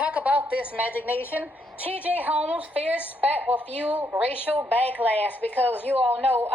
talk about this, Magic Nation. TJ Holmes fears spat will fuel racial backlash because you all know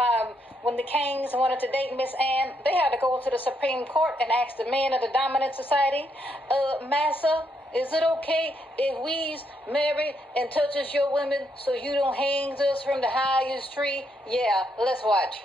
when the Kings wanted to date Miss Ann, they had to go to the Supreme Court and ask the men of the dominant society, Massa, is it okay if we marry and touches your women so you don't hang us from the highest tree? Yeah, let's watch.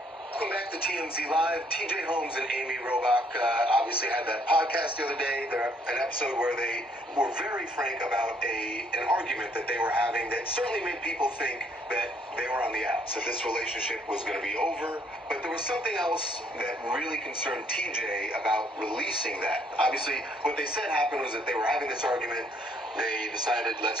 Welcome back to TMZ Live. TJ Holmes and Amy Robach obviously had that podcast the other day. An episode where they were very frank about an argument that they were having that certainly made people think that they were on the outs, that this relationship was going to be over. But there was something else that really concerned TJ about releasing that. Obviously, what they said happened was that they were having this argument. They decided, let's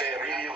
bring the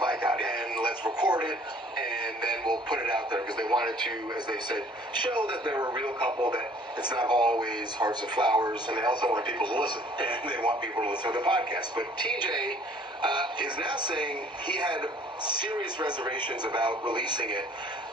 mic out and let's record it, and then we'll put it out there because they wanted to, as they said, show that they're a real couple, that it's not always hearts and flowers, and they also want people to listen, and they want people to listen to the podcast. But TJ is now saying he had serious reservations about releasing it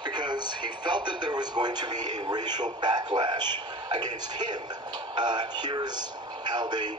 because he felt that there was going to be a racial backlash against him. Here's how they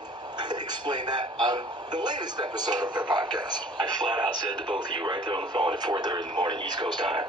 explain that on the latest episode of their podcast. I flat out said to both of you right there on the phone at 4:30 in the morning East Coast time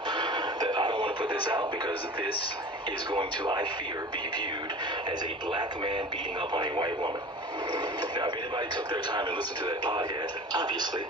that I don't want to put this out because this is going to, I fear, be viewed as a black man beating up on a white woman. Now, if anybody took their time and listened to that podcast, obviously,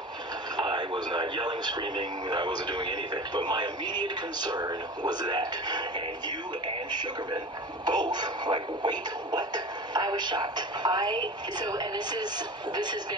I was not yelling, screaming, I wasn't doing anything. But my immediate concern was that. And you and Sugarman both, like, wait, what? I was shocked.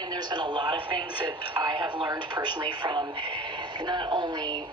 There's been a lot of things that I have learned personally from not only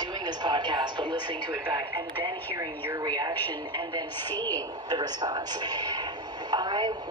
doing this podcast, but listening to it back and then hearing your reaction and then seeing the response.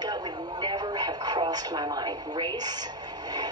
That would never have crossed my mind. Race,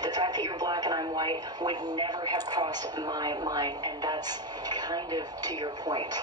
the fact that you're black and I'm white would never have crossed my mind, and that's kind of to your point.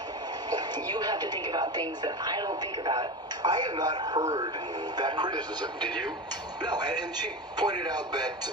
You have to think about things that I don't think about. I have not heard that criticism. Did you? No, and she pointed out that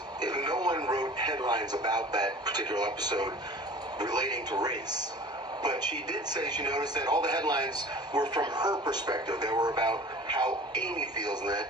no one wrote headlines about that particular episode relating to race. But she did say she noticed that all the headlines were from her perspective. They were about how Amy feels and that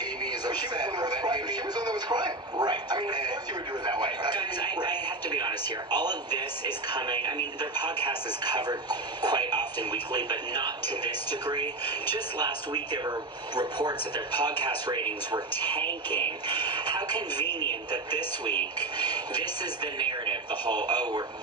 Amy is upset. She was the one that was crying. Right. I mean, of course you would do it that way. Guys, I have to be honest here. All of this is coming. I mean, their podcast is covered quite often weekly, but not to this degree. Just last week, there were reports that their podcast ratings were tanking. How convenient that this week, this is the narrative, the whole,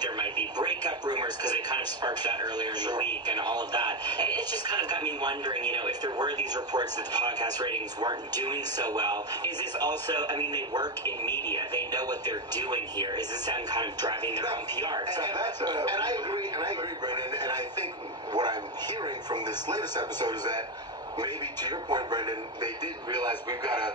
there might be breakup rumors, because it kind of sparked that earlier in the week and all of that. And it just kind of got me wondering, if there were these reports that the podcast ratings weren't doing so well, is this also, they work in media. They know what they're doing here. Is this them kind of driving their own PR? And I agree, Brendan, and I think what I'm hearing from this latest episode is that maybe, to your point, Brendan, they did realize we've got to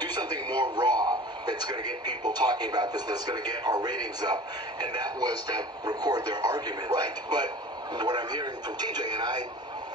do something more raw that's going to get people talking about this, that's going to get our ratings up, and that was to record their argument. Right. But what I'm hearing from TJ, and I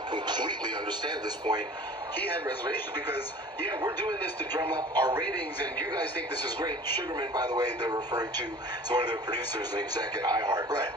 completely understand this point, he had reservations because, we're doing this to drum up our ratings, and you guys think this is great. Sugarman, by the way, they're referring to as one of their producers and exec at iHeart. Right.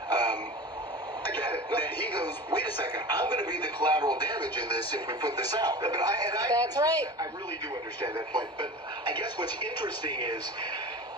I get it. Then he goes, wait a second, I'm going to be the collateral damage in this if we put this out. That's right. I really do understand that point. But I guess what's interesting is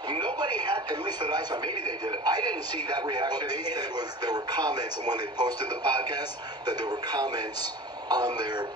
nobody had, at least that I saw, maybe they did it. I didn't see that reaction. What they said was there were comments, and when they posted the podcast, that there were comments on their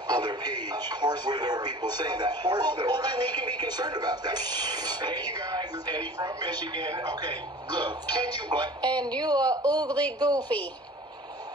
page. Of course, where there were people saying that. Well, then they can be concerned about that. Hey, you guys, it's Eddie from Michigan. Okay, look, can you blame And you are oogly goofy.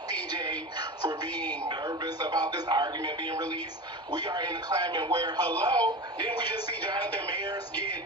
TJ for being nervous about this argument being released? We are in the climate where, didn't we just see Jonathan Mayers get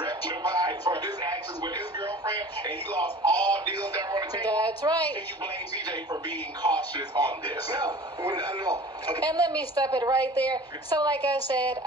rectified for his actions with his girlfriend, and he lost all deals that were on the table? That's right. Can you blame TJ for being cautious on this? No, not at all. Okay. And let me stop it right there. So like I said,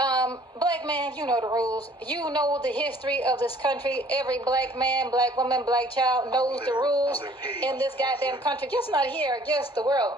black man, you know the rules. You know the history of this country. Every black man, black woman, black child knows the rules in this goddamn country. Just not here, just the world.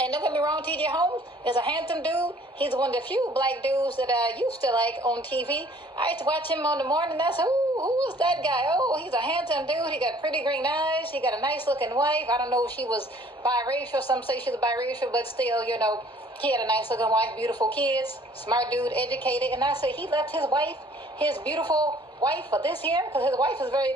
And don't get me wrong, T.J. Holmes is a handsome dude. He's one of the few black dudes that I used to like on TV. I used to watch him on the morning, and I said, who was that guy? Oh, he's a handsome dude. He got pretty green eyes. He got a nice-looking wife. I don't know if she was biracial. Some say she was biracial, but still, you know, he had a nice-looking wife, beautiful kids, smart dude, educated. And I said, he left his wife, his beautiful wife, for this here? Because his wife is very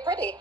pretty.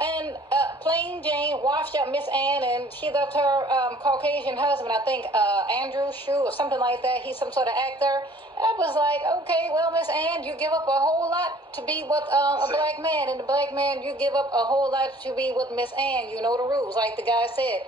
And plain Jane washed up Miss Ann, and she left her Caucasian husband, I think Andrew Shue or something like that. He's some sort of actor. And I was like, okay, well, Miss Ann, you give up a whole lot to be with a black man, and the black man, you give up a whole lot to be with Miss Ann. You know the rules, like the guy said.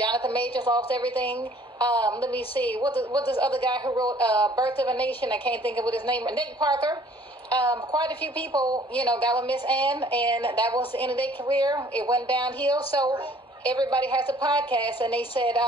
Jonathan Majors lost everything. Let me see. What this other guy who wrote Birth of a Nation? I can't think of what his name. Nick Parker. Quite a few people, you know, got with Miss Ann, and that was the end of their career. It went downhill. So everybody has a podcast, and they said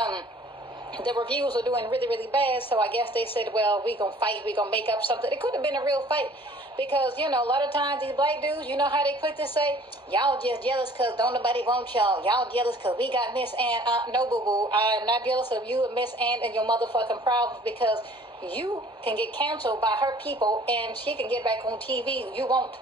the reviews are doing really, really bad. So I guess they said, well, we gonna fight. We gonna make up something. It could have been a real fight. Because, you know, a lot of times these black dudes, you know how they quick to say, y'all just jealous because don't nobody want y'all. Y'all jealous because we got Miss Ann. No, boo-boo. I'm not jealous of you and Miss Ann and your motherfucking problems, because you can get canceled by her people and she can get back on TV. You won't.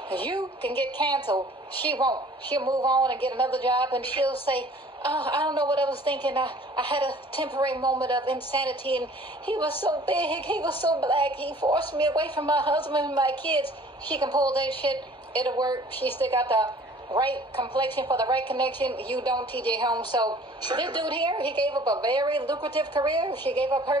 You can get canceled. She won't. She'll move on and get another job, and she'll say, oh, I don't know what I was thinking. I had a temporary moment of insanity, and he was so big. He was so black. He forced me away from my husband and my kids. She can pull that shit. It'll work. She still got the right complexion for the right connection. You don't, T.J. Holmes. So this dude here, he gave up a very lucrative career. She gave up her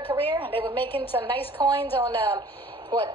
career. They were making some nice coins on,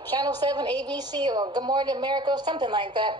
Channel 7, ABC, or Good Morning America, something like that.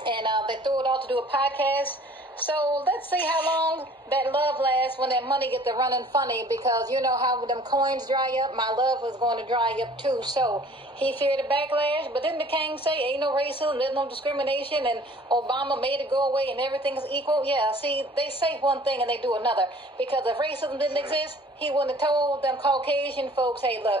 And they threw it all to do a podcast. So let's see how long that love lasts when that money get to running funny, because you know how them coins dry up. My love was going to dry up too. So he feared a backlash. But didn't the king say ain't no racism, there's no discrimination, and Obama made it go away and everything is equal? Yeah, see, they say one thing and they do another. Because if racism didn't exist, he wouldn't have told them Caucasian folks, hey, look,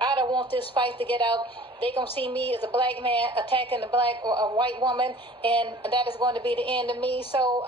I don't want this fight to get out. They gonna see me as a black man attacking a black or a white woman, and that is going to be the end of me. So,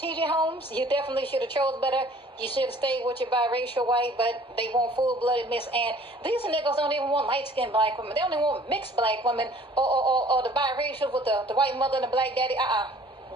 T.J. Holmes, you definitely should have chose better. You should have stayed with your biracial wife, but they want full-blooded Miss Ann. These niggas don't even want light-skinned black women. They only want mixed black women, or the biracial with the white mother and the black daddy.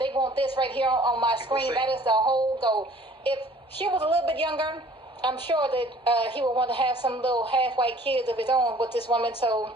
They want this right here on my screen. That is the whole goal. If she was a little bit younger, I'm sure that he would want to have some little half-white kids of his own with this woman. So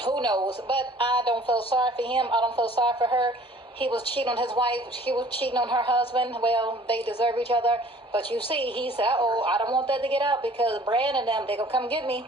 who knows? But I don't feel sorry for him. I don't feel sorry for her. He was cheating on his wife. She was cheating on her husband. Well, they deserve each other. But you see, he said, I don't want that to get out, because Brad and them, they gonna come get me.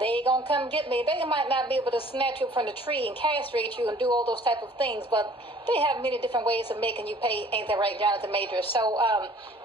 They gonna come get me. They might not be able to snatch you from the tree and castrate you and do all those type of things, but they have many different ways of making you pay. Ain't that right, Jonathan Majors? So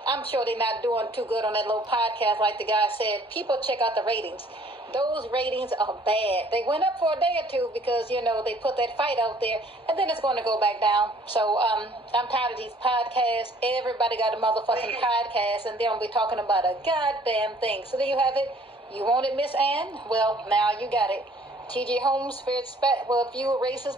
I'm sure they're not doing too good on that little podcast. Like the guy said, people check out the ratings. Those ratings are bad. They went up for a day or two because, you know, they put that fight out there, and then it's going to go back down. So I'm tired of these podcasts. Everybody got a motherfucking podcast, and they don't be talking about a goddamn thing. So there you have it. You wanted Miss Ann? Well, now you got it. T.J. Holmes feared a few racist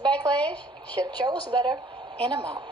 backlash. Should have chose better. In a mouth.